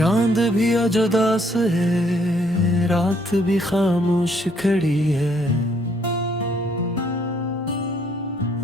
चांद भी अजुदास है, रात भी खामोश खड़ी है।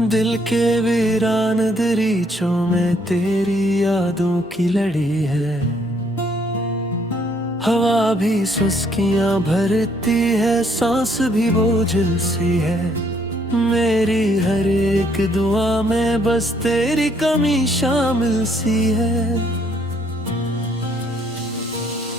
दिल के वीरान दरीचों में तेरी यादों की लड़ी है। हवा भी सुस्कियां भरती है, सांस भी बोझल सी है। मेरी हर एक दुआ में बस तेरी कमी शामिल सी है।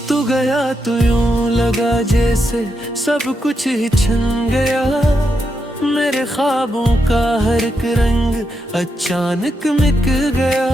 तू गया तो यूं लगा जैसे सब कुछ ही छिन गया। मेरे ख्वाबों का हर एक रंग अचानक मिट गया।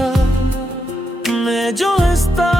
मैं जो हंसता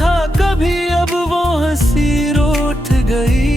था कभी अब वो हंसी रूठ गई।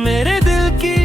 मेरे दिल की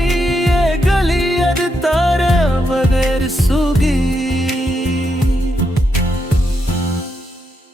ये गली अब तारे बगैर सूगी।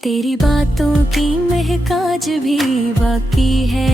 तेरी बातों की महक आज भी बाकी है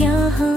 यहाँ।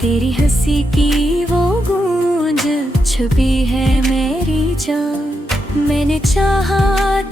तेरी हंसी की वो गूंज छुपी है मेरी जान। मैंने चाहा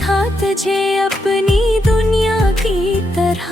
था तुझे अपनी दुनिया की तरह,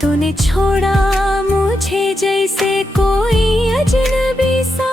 तूने छोड़ा मुझे जैसे कोई अजनबी सा।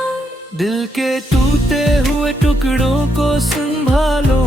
दिल के टूटे हुए टुकड़ों को संभालो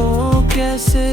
कैसे,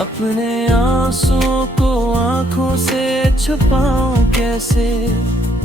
अपने आंसुओं को आंखों से छुपाऊं कैसे।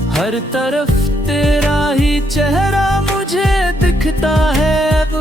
हर तरफ तेरा ही चेहरा मुझे दिखता है अब।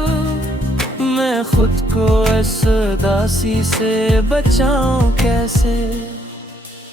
मैं खुद को इस उदासी से बचाऊं कैसे।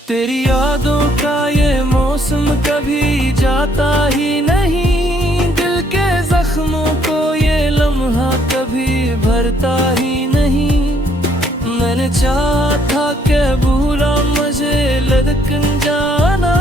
तेरी यादों का ये मौसम कभी जाता ही नहीं। दिल के जख्मों को ये लम्हा कभी भरता ही नहीं। मैंने चाहा था कि भूला मुझे लदकन जाना।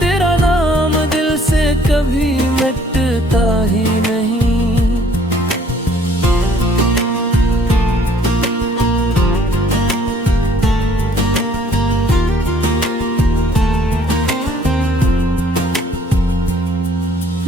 तेरा नाम दिल से कभी मिटता ही नहीं।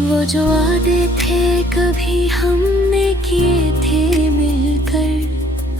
वो जो वादे थे कभी हमने किए थे मिलकर,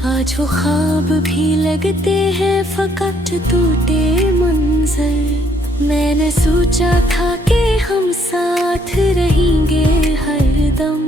आज वो ख्वाब भी लगते हैं फकत टूटे मंजर। मैंने सोचा था कि हम साथ रहेंगे हरदम,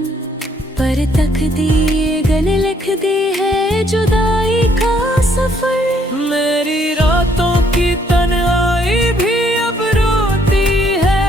पर तकदीर लिख दी है जुदाई का सफर। मेरी रातों की तन्हाई भी अब रोती है।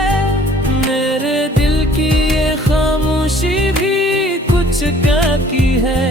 मेरे दिल की ये खामोशी भी कुछ कहती है।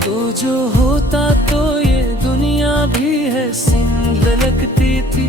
तू जो होता तो ये दुनिया भी है सिंध लगती थी।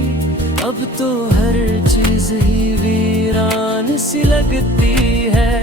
अब तो हर चीज ही वीरान सी लगती है।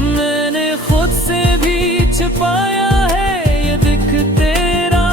मैंने खुद से भी छुपाया है ये दिख तेरा,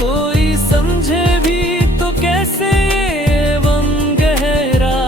कोई समझे भी तो कैसे ये गम गहरा।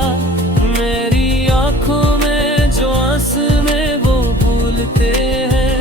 मेरी आंखों में जो आंसू में वो भूलते हैं।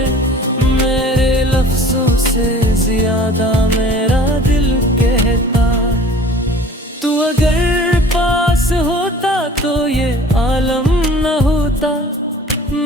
मेरे लफ्जों से ज्यादा मेरा दिल कहता। तू अगर पास होता तो ये आलम न होता।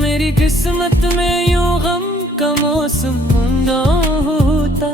मेरी किस्मत में यूं गम का मौसम ना होता।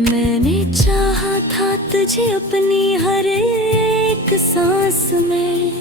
मैंने चाहा था तुझे अपनी हर एक सांस में,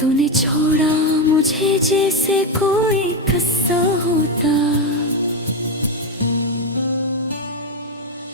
तूने छोड़ा मुझे जैसे कोई किस्सा होता।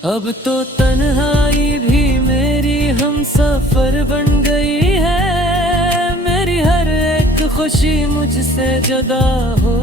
अब तो तन्हाई भी मेरी हम सफर बन गई है। मेरी हर एक खुशी मुझसे जुदा हो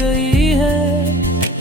गई है।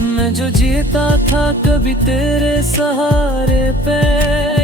मैं जो जीता था कभी तेरे सहारे पे,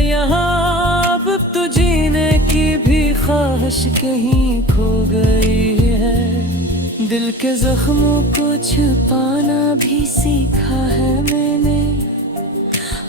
यहाँ अब तो जीने की भी ख्वाहिश कहीं खो गई है। दिल के जख्मों को छुपाना भी सीखा है मैंने।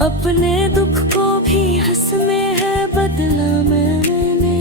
अपने दुख को भी हंसने है बदला मैंने।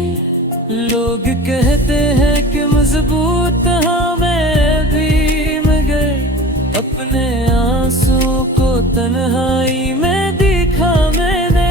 लोग कहते हैं कि मजबूत हाँ मैं भी, मगर अपने आंसुओं को तन्हाई में दिखा मैंने।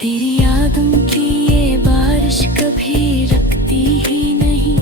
तेरी यादों की ये बारिश कभी रुकती ही नहीं।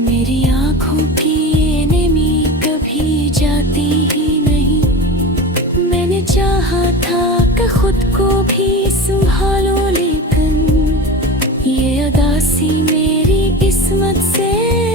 मेरी आंखों की ये नमी कभी जाती ही नहीं। मैंने चाहा था कि खुद को भी संभालो, लेकिन ये अदासी मेरी किस्मत से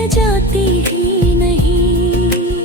जाती ही नहीं।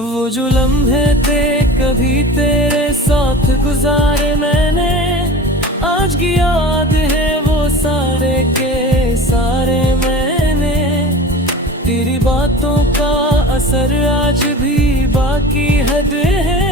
वो जो लम्हे थे कभी तेरे साथ गुजारे मैंने, आज की याद है वो सारे के सारे मैंने। तेरी बातों का असर आज भी बाकी हद है,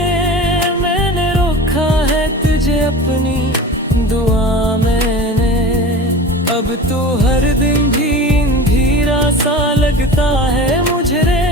मैंने रोका है तुझे अपनी दुआ मैंने। अब तो हर दिन भी अंधेरा सा लगता है मुझे रे,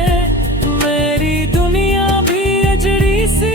मेरी दुनिया भी अजड़ी सी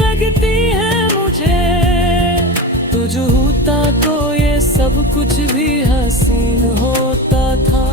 लगती है मुझे। तू जो होता तो ये सब कुछ भी हसीन होता था,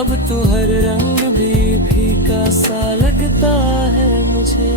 अब तो हर रंग भी फीका सा लगता है मुझे।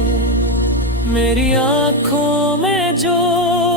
मेरी आँखों में जो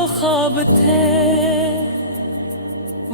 ख्वाब थे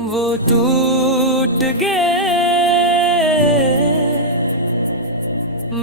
वो टूट गए,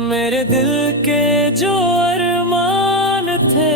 मेरे दिल के जो अरमान थे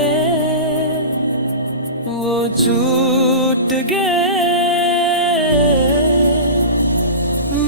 वो छूट गए।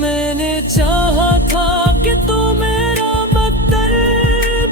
मैंने चाहा था कि तू मेरा बदल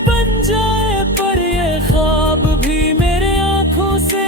बन जाए, पर ये ख्वाब भी मेरे आंखों से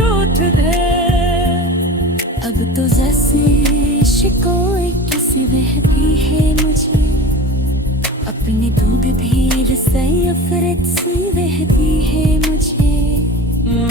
रूठ गए। अब तो जैसे शिकोए किसी बहती है मुझे, अपनी दूध भीड़ से अफरत सी बहती है मुझे।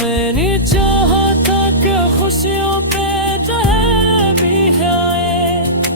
मैंने चाहा था कि खुशियों पे चाहे भी आए,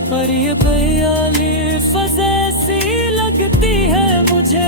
पर ये बयाली फज़े सी लगती है मुझे।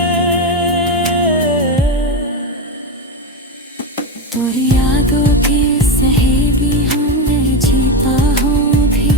तेरी यादों के सहेबी हूँ मैं, जीता हूँ भी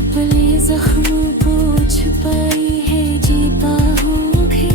अपने जख्मों को छुपाई है, जीता हूँ भी।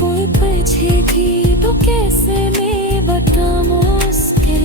कोई पूछेगी तो कैसे मैं बताऊँ उसके,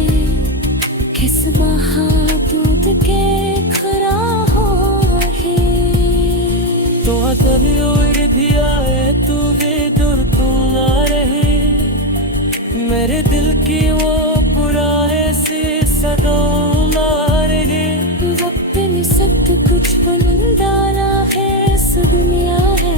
किस महाबूद के खरा हो है। तो कभी और भी आए तू भी दूर तू ना रहे, मेरे दिल की वो पुराने से सदाओं ना रहे। वक्त ने सब कुछ बदल डाला है, सब दुनिया है।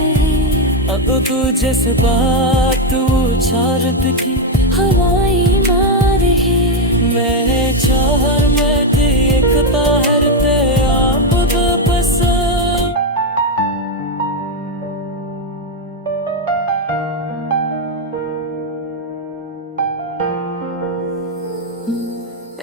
अब तू जज्बात उछालत की हवाएं मार है, मैं चाहर में देखता हर ते आप बस।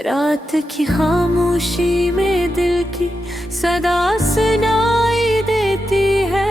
रात की खामोशी में दिल की सदा सुनाई देती है,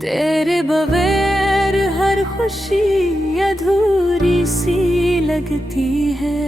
तेरे बगैर हर खुशी अधूरी सी लगती है।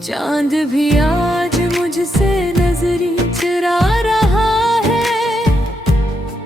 चांद भी आज मुझसे नजरी चुरा रहा है,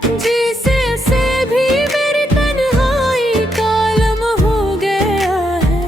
जिसे से भी मेरी तन्हाई कालम हो गया है।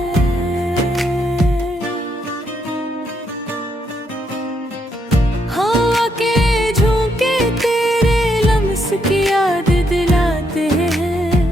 हवा के झोंके तेरे लम्स की याद दिलाते हैं,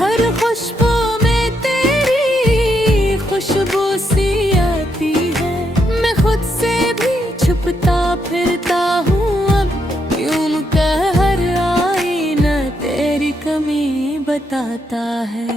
हर खुशबू में तेरी खुशबू सी आती है। मैं खुद से भी छुपता फिरता हूँ अब, यूं कह हर आईना तेरी कमी बताता है।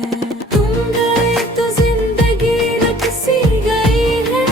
तुम गए तो जिंदगी रट सी गई है,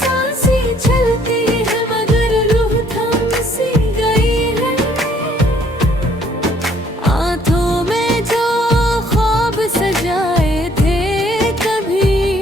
सांसें चलती है मगर रूह थम सी गई है। आंखों में जो ख्वाब सजाए थे कभी,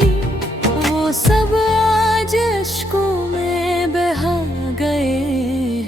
वो सब आज अश्कों में बहा गए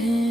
हैं।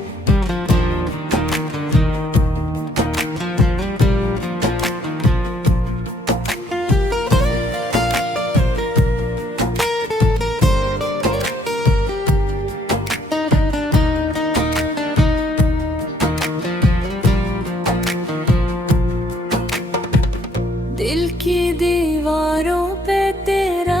दिल की दीवारों पे तेरा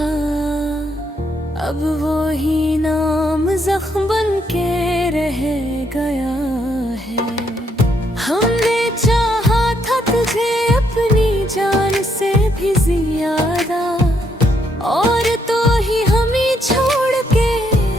था, अब वो ही नाम जख्म बन के रह गया है। हमने चाहा था तुझे अपनी जान से भी ज्यादा, और तो ही हमें छोड़ के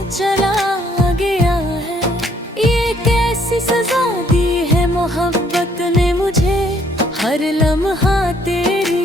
चला गया है। ये कैसी सजा दी है मोहब्बत ने मुझे, हर लम्हा तेरी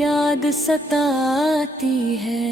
याद सताती है।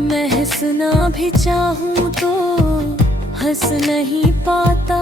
मैं हंसना भी चाहूं तो हंस नहीं पाता,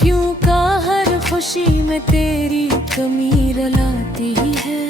क्यों का हर खुशी में तेरी कमी रुलाती है।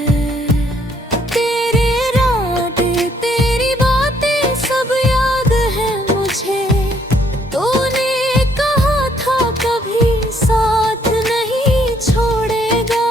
तेरे इरादे तेरी बातें सब याद है मुझे, तूने कहा था कभी साथ नहीं छोड़ेगा,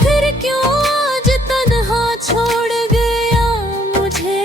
फिर क्यों आज तन्हा छोड़ गया मुझे।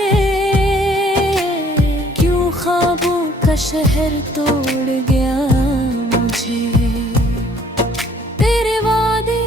क्यों ख्वाबों का शहर तोड़ गया मुझे। तेरे वादे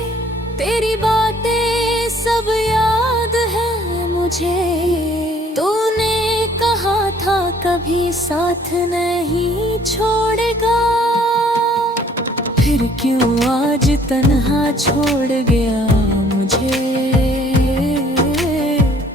तेरी बातें सब याद है मुझे, तूने कहा था कभी साथ नहीं छोड़ेगा, फिर क्यों आज तन्हा छोड़ गया मुझे।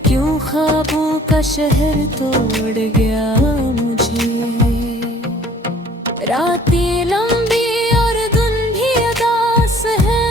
क्यों ख्वाबों का शहर तोड़ गया मुझे। रातें लंबी और दिन भी उदास है,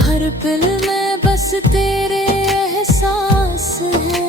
हर पल में बस तेरे एहसास है।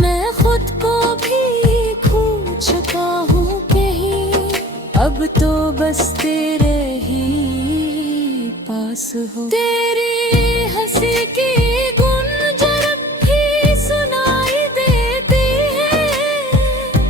मैं खुद को भी खो चुका हूँ कहीं, अब तो बस तेरे ही पास हो। तेरी हंसी की गुंजन भी सुनाई देती है,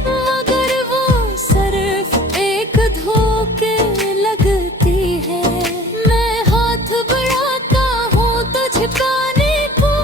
मगर वो सिर्फ एक धोखे लगती है। मैं हाथ बढ़ाता हूँ तुझे पाने को,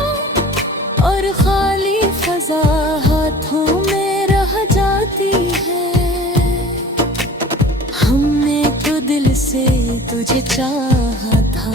और खाली फजा हाथों में रह जाती है। हमने तो दिल से तुझे चाहा था,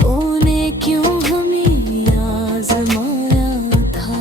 तूने क्यों हमें आजमाया था।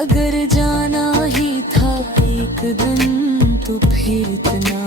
अगर जाना ही था एक दिन तो फिर इतना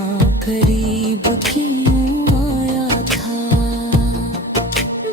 करीब क्यों आया था।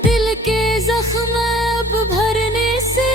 दिल के जख्म अब भरने से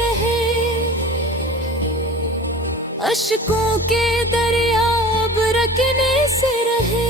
रहे, अश्कों के दरिया अब रखने से रहे।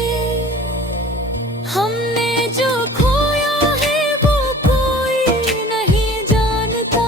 हमने जो खोया है वो कोई नहीं जानता,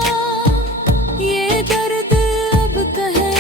ये दर्द अब कहे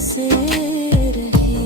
से रहे।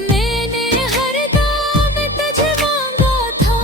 मैंने हर दाम तुझे मांगा था,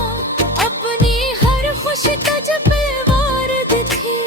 अपनी हर खुशी तुझ पे वारिद थी,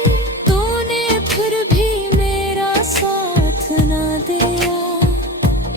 तूने फिर भी मेरा साथ ना दिया।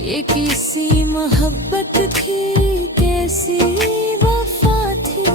ये किसी मोहब्बत थी, कैसी वफा थी।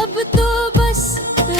अब तो बस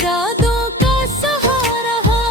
रातों का सहारा है,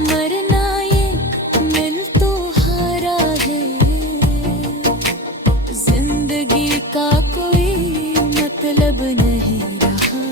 मरना ये मिल तो हारा है। जिंदगी का कोई मतलब नहीं रहा,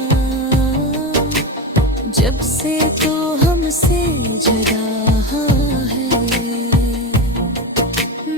जब से तो हमसे जुदा है।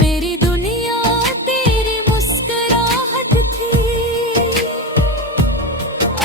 मेरी दुनिया तेरी मुस्कुराहट थी,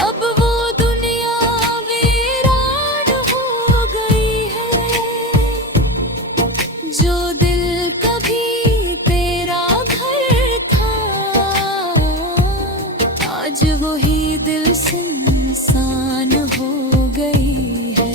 अब वो दुनिया वीरान हो गई है। जो दिल कभी तेरा घर था, आज वही दिल सुनसान हो गई है।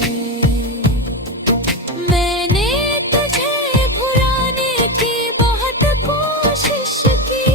मैंने तुझे भुलाने की बहुत कोशिश की,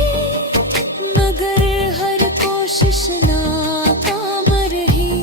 मगर हर कोशिश नाकाम रही।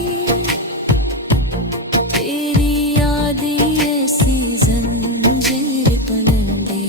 तेरी यादें ऐसी जंजीर पलंदी,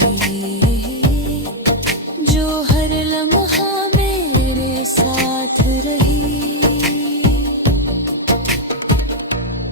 जो हर लम्हा मेरे साथ रही।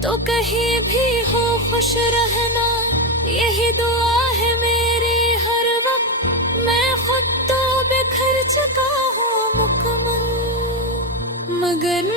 तो कहीं भी हो खुश रहना, यही दुआ है मेरी हर वक्त। मैं मगर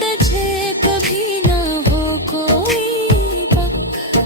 तुझे कभी ना हो कोई वक्त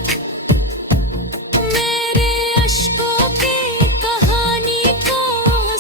मेरे अश्कों की कहानी को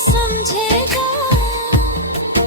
समझेगा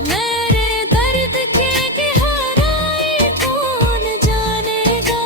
मेरे दर्द की गहराई कौन जानेगा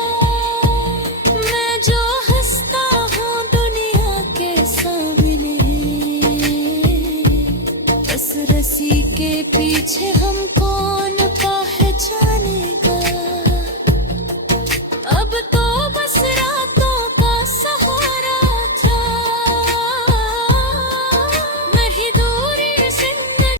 मैं जो हंसता हूँ दुनिया के सामने बस रस्सी के पीछे हमको